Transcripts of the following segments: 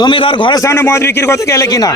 তুমি তার ঘরের সামনে মদ বিক্রি করতে গেলে কিনা?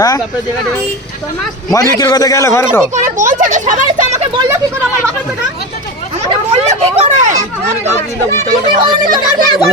হ্যাঁ, মদ বিক্রি করতে গেলে ঘরে তো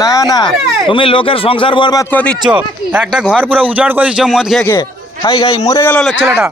না না, তুমি লোকের সংসার বরবাদ করে দিচ্ছ, একটা ঘর পুরো উজাড় করে দিচ্ছ মদ খেয়ে খেয়ে। খাই খাই মরে গেল ছেলেটা।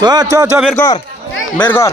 চ চ চ বের কর, বের কর,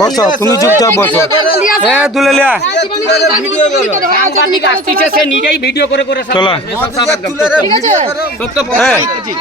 বসো তুমি চুপচাপ বসো। তুলে লিয়া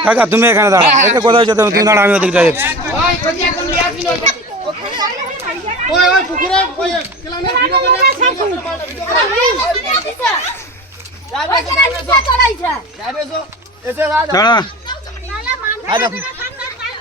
কাকা, তুমি এখানে দাঁড়া। এটা কোথায় যেতে তুমি দাঁড়া, আমি ওদিকটা যাচ্ছি।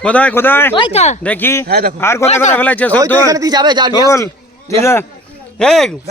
কোথায় কোথায় দেখি আর কোথায় কোথায় ফেলাইছে?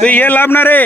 তুই ইয়ে লাভ না রে,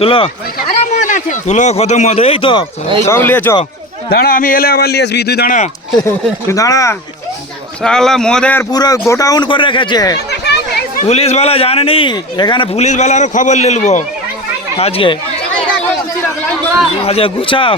তুলো তুলো কত মদ, এই তো সব লিয়েছ। দাঁড়া, আমি এলে আবার নিয়ে আসবি, তুই দাঁড়া, তুই দাঁড়া। সালা মদের পুরো গোডাউন করে রেখেছে, পুলিশওয়ালা জানেনি। এখানে পুলিশওয়ালারও খবর নিলব আজকে। আচ্ছা গুছাও,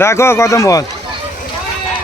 দেখো কত মদ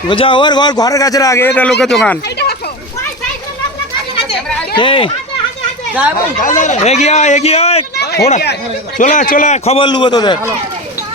গুছাও। ওর ঘরের কাছে রাখে, এটা লোকের দোকান। চলে চলে খবর নেবো তোদের,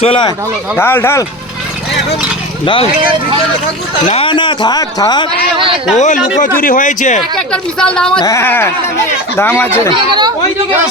চলে ঢাল ঢাল ঢাল। না না, থাক থাক, ও লুকোচুরি হয়েছে। হ্যাঁ দাম আছে,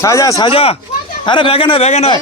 সাজা সাজা। আরে ব্যাগে নয়, ব্যাগে নয়,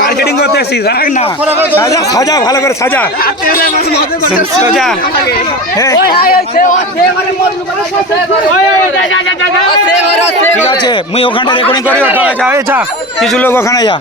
মার্কেটিং করতে এসছিস, রাখ না, সাজা সাজা ভালো করে সাজা সাজা। ঠিক আছে, মুই ওখানটা রেকর্ডিং করি। যা কিছু লোক ওখানে যা,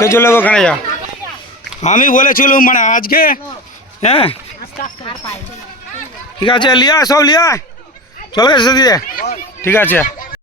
কিছু লোক ওখানে যা। আমি বলেছিলাম মানে আজকে, হ্যাঁ ঠিক আছে, লিয়া সব লিয়া, চলে গেছে দিয়ে, ঠিক আছে।